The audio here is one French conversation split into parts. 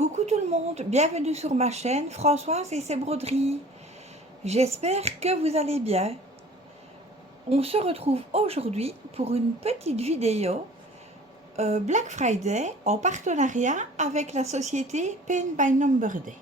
Coucou tout le monde, bienvenue sur ma chaîne Françoise et ses broderies. J'espère que vous allez bien. On se retrouve aujourd'hui pour une petite vidéo Black Friday en partenariat avec la société Paint by Number Day.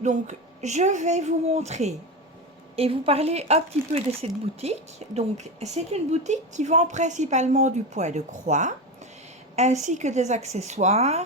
Donc je vais vous montrer et vous parler un petit peu de cette boutique. Donc c'est une boutique qui vend principalement du point de croix ainsi que des accessoires,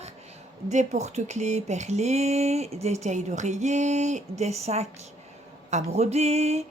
des porte-clés perlés, des tailles d'oreiller, des sacs à broder.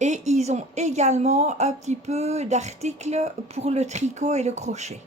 Et ils ont également un petit peu d'articles pour le tricot et le crochet.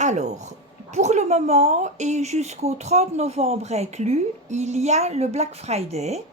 Alors, pour le moment et jusqu'au 30 novembre inclus, il y a le Black Friday.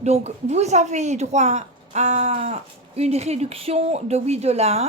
Donc, vous avez droit à une réduction de 8 $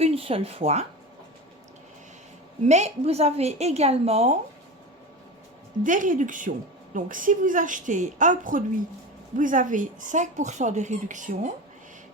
une seule fois. Mais vous avez également des réductions. Donc, si vous achetez un produit, vous avez 5% de réduction.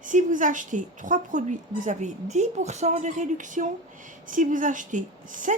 Si vous achetez 3 produits, vous avez 10% de réduction. Si vous achetez 5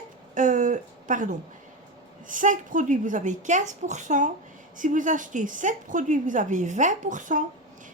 produits, vous avez 15%. Si vous achetez 7 produits, vous avez 20%.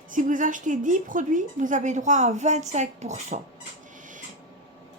Si vous achetez 10 produits, vous avez droit à 25%.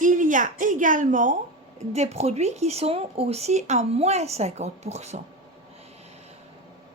Il y a également des produits qui sont aussi à moins 50%.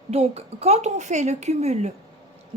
Donc, quand on fait le cumul,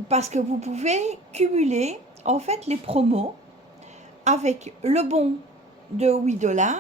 parce que vous pouvez cumuler en fait les promos avec le bon de 8 $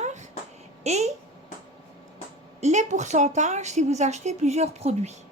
et les pourcentages si vous achetez plusieurs produits.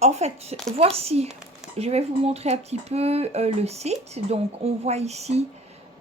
En fait, voici, je vais vous montrer un petit peu le site. Donc, on voit ici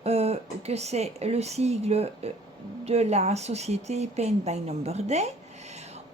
que c'est le sigle de la société Paint by Number Day.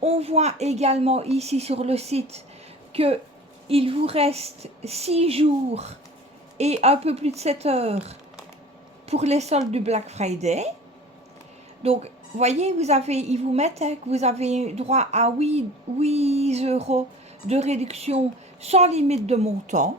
On voit également ici sur le site que il vous reste 6 jours et un peu plus de 7 heures pour les soldes du Black Friday. Donc, voyez, ils vous mettent que vous avez droit à 8 € de réduction sans limite de montant.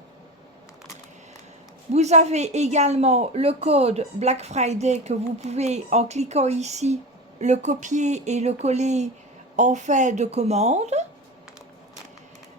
Vous avez également le code Black Friday que vous pouvez, en cliquant ici, le copier et le coller en fin de commande.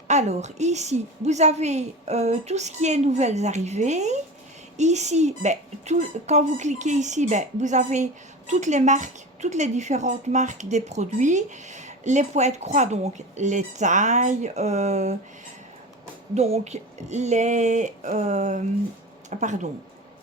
Alors, ici, vous avez tout ce qui est nouvelles arrivées. Ici, quand vous cliquez ici, vous avez toutes les marques, toutes les différentes marques des produits. Les points de croix, donc les tailles, donc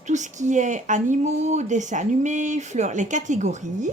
tout ce qui est animaux, dessins animés, fleurs, les catégories.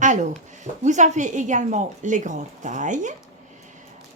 Alors, vous avez également les grandes tailles.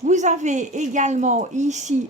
Vous avez également ici,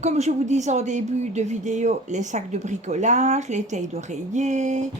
comme je vous disais au début de vidéo, les sacs de bricolage, les tailles d'oreiller,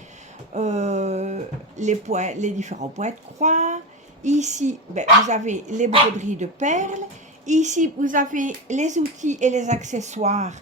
les différents points de croix. Ici, vous avez les broderies de perles. Ici, vous avez les outils et les accessoires.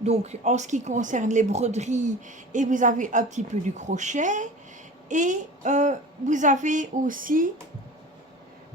Donc, en ce qui concerne les broderies, et vous avez un petit peu du crochet. Et vous avez aussi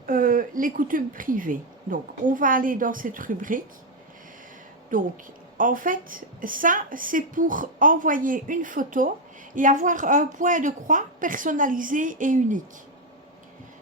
les coutumes privées. Donc, on va aller dans cette rubrique. Donc, en fait, ça, c'est pour envoyer une photo et avoir un point de croix personnalisé et unique.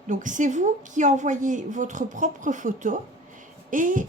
Donc, c'est vous qui envoyez votre propre photo et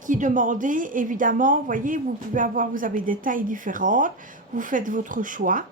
qui demandez, évidemment, voyez, vous avez des tailles différentes, vous faites votre choix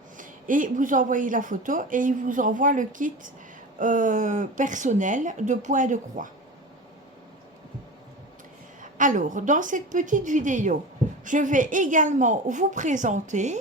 et vous envoyez la photo et il vous envoie le kit personnel de point de croix. Alors, dans cette petite vidéo, je vais également vous présenter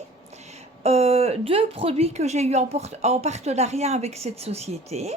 2 produits que j'ai eu en partenariat avec cette société.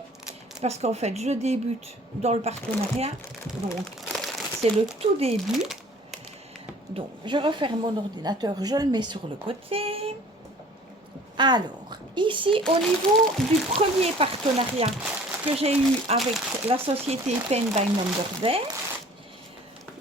Parce qu'en fait, je débute dans le partenariat, donc c'est le tout début. Donc, je referme mon ordinateur, je le mets sur le côté. Alors, ici, au niveau du premier partenariat que j'ai eu avec la société Paint by Number Day,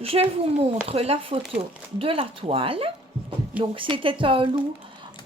je vous montre la photo de la toile. Donc, c'était un loup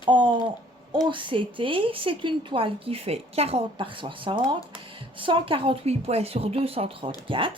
en OCT. C'est une toile qui fait 40 par 60, 148 points sur 234.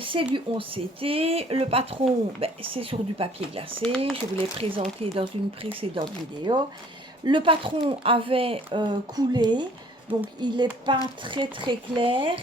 c'est du 11CT. Le patron, ben, c'est sur du papier glacé. Je vous l'ai présenté dans une précédente vidéo. Le patron avait coulé, donc il n'est pas très très clair,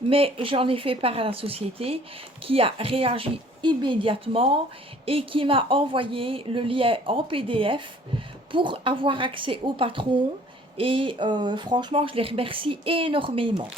mais j'en ai fait part à la société qui a réagi immédiatement et qui m'a envoyé le lien en PDF pour avoir accès au patron. Et franchement, je les remercie énormément.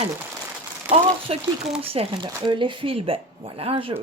Alors, en ce qui concerne les fils, ben, voilà, je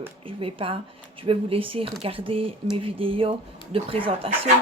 vais vous laisser regarder mes vidéos de présentation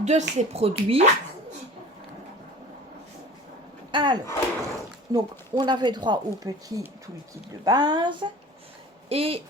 de ces produits. Alors, donc on avait droit au petit toolkit de base et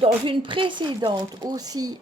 dans une précédente aussi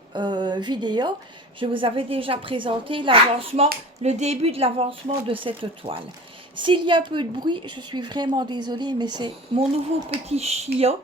vidéo, je vous avais déjà présenté l'avancement, le début de l'avancement de cette toile. S'il y a un peu de bruit, je suis vraiment désolée, mais c'est mon nouveau petit chiot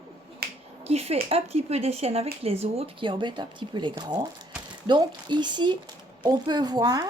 qui fait un petit peu des siennes avec les autres, qui embête un petit peu les grands. Donc ici, on peut voir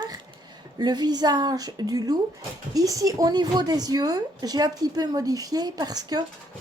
le visage du loup. Ici, au niveau des yeux, j'ai un petit peu modifié parce que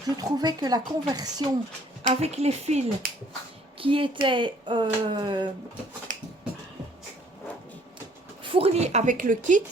je trouvais que la conversion avec les fils qui étaient fournis avec le kit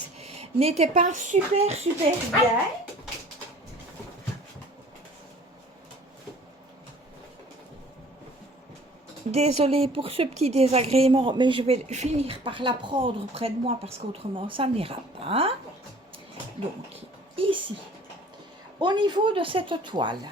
n'était pas super bien. Désolée pour ce petit désagrément, mais je vais finir par la prendre près de moi parce qu'autrement ça n'ira pas. Donc ici, au niveau de cette toile,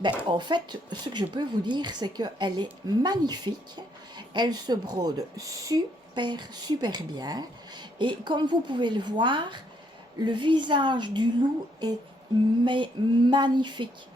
ben, en fait, ce que je peux vous dire, c'est qu'elle est magnifique. Elle se brode super bien. Et comme vous pouvez le voir, le visage du loup est magnifique.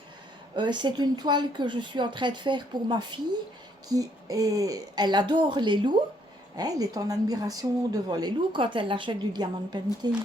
C'est une toile que je suis en train de faire pour ma fille, elle adore les loups. Elle est en admiration devant les loups. Quand elle achète du diamond painting,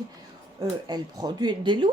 elle produit des loups.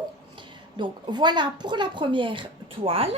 Donc voilà pour la première toile.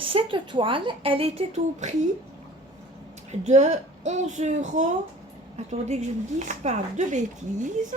Cette toile, elle était au prix de 11 €. Attendez que je ne dise pas de bêtises.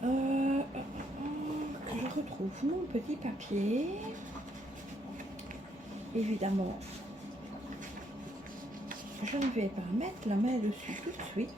Que je retrouve mon petit papier. Évidemment, je ne vais pas mettre la main dessus tout de suite.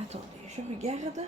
Attendez, je regarde.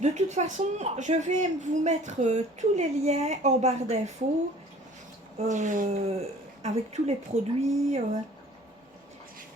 De toute façon, je vais vous mettre tous les liens en barre d'infos avec tous les produits.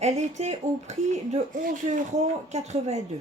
Elle était au prix de 11,82 €.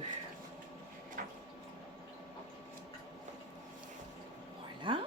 Voilà.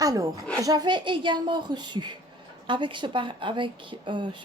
Alors, j'avais également reçu, avec ce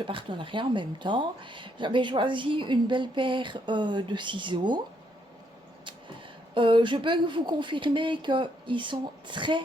partenariat en même temps, j'avais choisi une belle paire de ciseaux. Je peux vous confirmer qu'ils sont très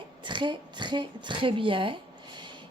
bien.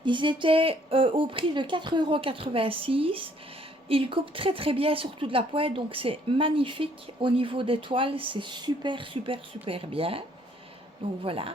Ils étaient au prix de 4,86 €. Ils coupent très bien sur toute la pointe, donc c'est magnifique. Au niveau des toiles, c'est super bien. Donc voilà.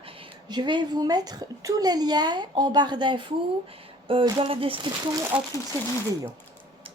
Je vais vous mettre tous les liens en barre d'infos dans la description en dessous de cette vidéo.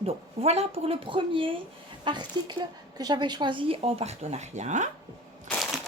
Donc voilà pour le premier article que j'avais choisi en partenariat.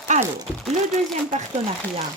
Alors, le deuxième partenariat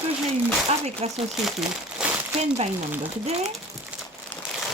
que j'ai eu avec la société Pen by Number Day,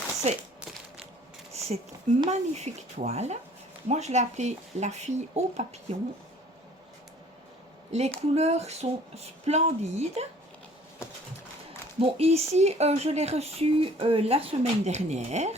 c'est cette magnifique toile. Moi, je l'ai appelée la fille au papillon. Les couleurs sont splendides. Bon, ici, je l'ai reçue la semaine dernière.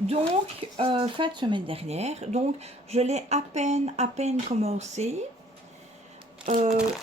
Donc, fin de semaine dernière. Donc, je l'ai à peine commencé.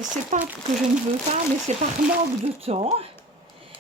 C'est pas que je ne veux pas, mais c'est par manque de temps.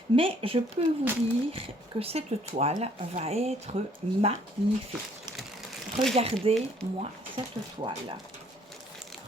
Mais je peux vous dire que cette toile va être magnifique. Regardez-moi cette toile.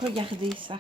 Regardez ça.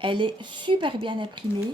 Elle est super bien imprimée.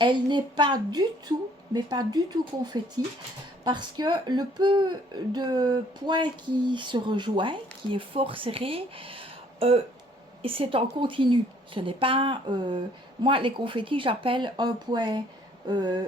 Elle n'est pas du tout, mais pas du tout confetti. Parce que le peu de points qui se rejoint, qui est fort serré, c'est en continu. Ce n'est pas... moi, les confettis, j'appelle un point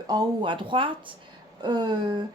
en haut à droite, un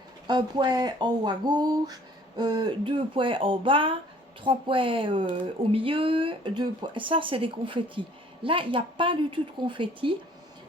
point en haut à gauche, 2 points en bas, 3 points au milieu, 2 points. Ça, c'est des confettis. Là, il n'y a pas du tout de confetti.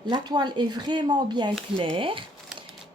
La toile est vraiment bien claire.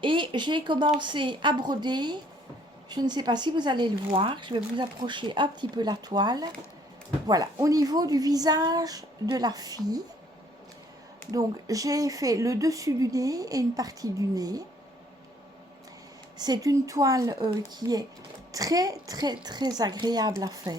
Et j'ai commencé à broder. Je ne sais pas si vous allez le voir. Je vais vous approcher un petit peu la toile. Voilà, au niveau du visage de la fille. Donc, j'ai fait le dessus du nez et une partie du nez. C'est une toile qui est très agréable à faire.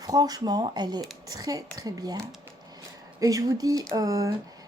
Franchement, elle est très bien. Et je vous dis,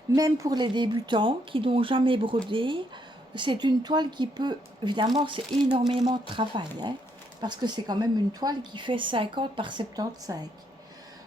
même pour les débutants qui n'ont jamais brodé, c'est une toile qui peut, évidemment, c'est énormément de travail, hein, parce que c'est quand même une toile qui fait 50 par 75.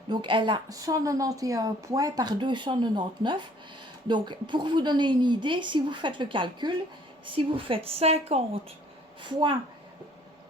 Donc, elle a 191 points par 299. Donc, pour vous donner une idée, si vous faites le calcul, si vous faites 50 fois,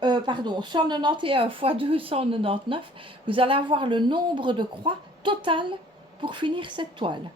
191 fois 299, vous allez avoir le nombre de croix total pour finir cette toile.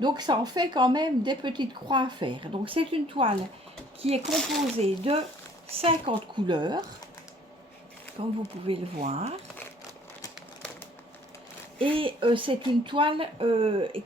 Donc, ça en fait quand même des petites croix à faire. Donc, c'est une toile qui est composée de 50 couleurs, comme vous pouvez le voir. Et c'est une toile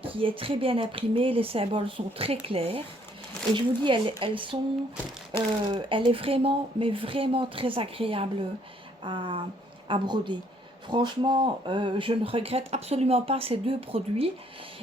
qui est très bien imprimée, les symboles sont très clairs. Et je vous dis, elle est vraiment, mais vraiment très agréable à broder. Franchement, je ne regrette absolument pas ces deux produits.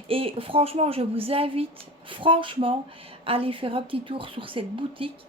Et franchement, je vous invite, franchement, à aller faire un petit tour sur cette boutique.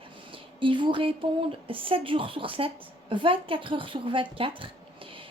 Ils vous répondent 7 jours sur 7, 24 heures sur 24.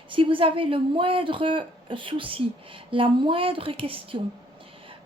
Si vous avez le moindre souci, la moindre question,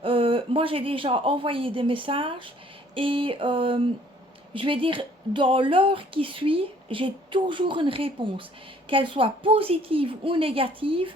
moi j'ai déjà envoyé des messages et je vais dire dans l'heure qui suit, j'ai toujours une réponse. Qu'elle soit positive ou négative,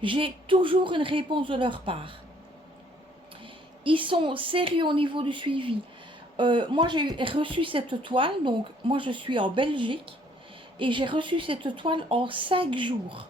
j'ai toujours une réponse de leur part. Ils sont sérieux au niveau du suivi. Moi j'ai reçu cette toile, donc moi je suis en Belgique. Et j'ai reçu cette toile en 5 jours.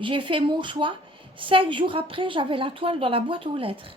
J'ai fait mon choix. 5 jours après, j'avais la toile dans la boîte aux lettres.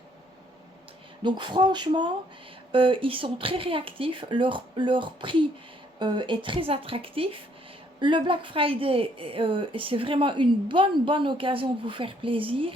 Donc franchement, ils sont très réactifs. Leur prix est très attractif. Le Black Friday, c'est vraiment une bonne occasion de vous faire plaisir.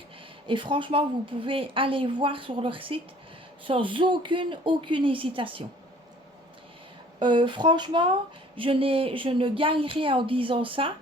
Et franchement, vous pouvez aller voir sur leur site sans aucune hésitation. Franchement, je ne gagne rien en disant ça,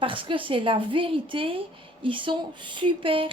parce que c'est la vérité. Ils sont super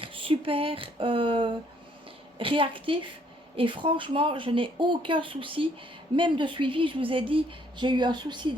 réactifs et franchement, je n'ai aucun souci, même de suivi. Je vous ai dit, j'ai eu un souci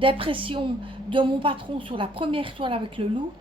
d'impression de mon patron sur la première toile avec le loup.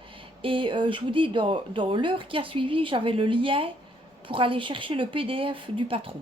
Et je vous dis, dans l'heure qui a suivi, j'avais le lien pour aller chercher le PDF du patron.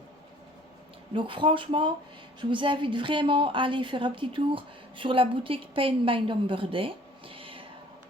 Donc franchement, je vous invite vraiment à aller faire un petit tour sur la boutique Paint by Number Day.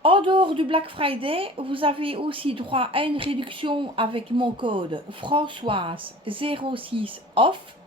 En dehors du Black Friday, vous avez aussi droit à une réduction avec mon code Françoise06 off.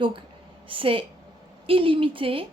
Donc c'est illimité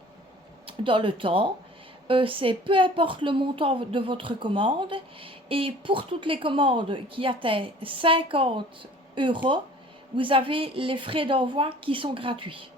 dans le temps. C'est peu importe le montant de votre commande. Et pour toutes les commandes qui atteignent 50 €, vous avez les frais d'envoi qui sont gratuits.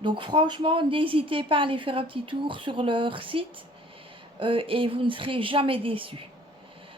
Donc franchement, n'hésitez pas à aller faire un petit tour sur leur site et vous ne serez jamais déçus.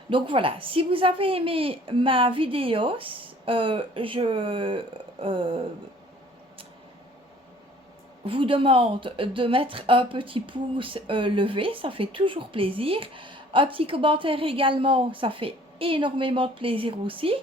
Donc voilà, si vous avez aimé ma vidéo, je vous demande de mettre un petit pouce levé, ça fait toujours plaisir. Un petit commentaire également, ça fait énormément de plaisir aussi.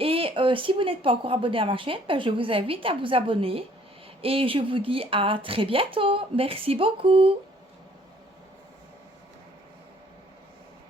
Et si vous n'êtes pas encore abonné à ma chaîne, je vous invite à vous abonner. Et je vous dis à très bientôt. Merci beaucoup.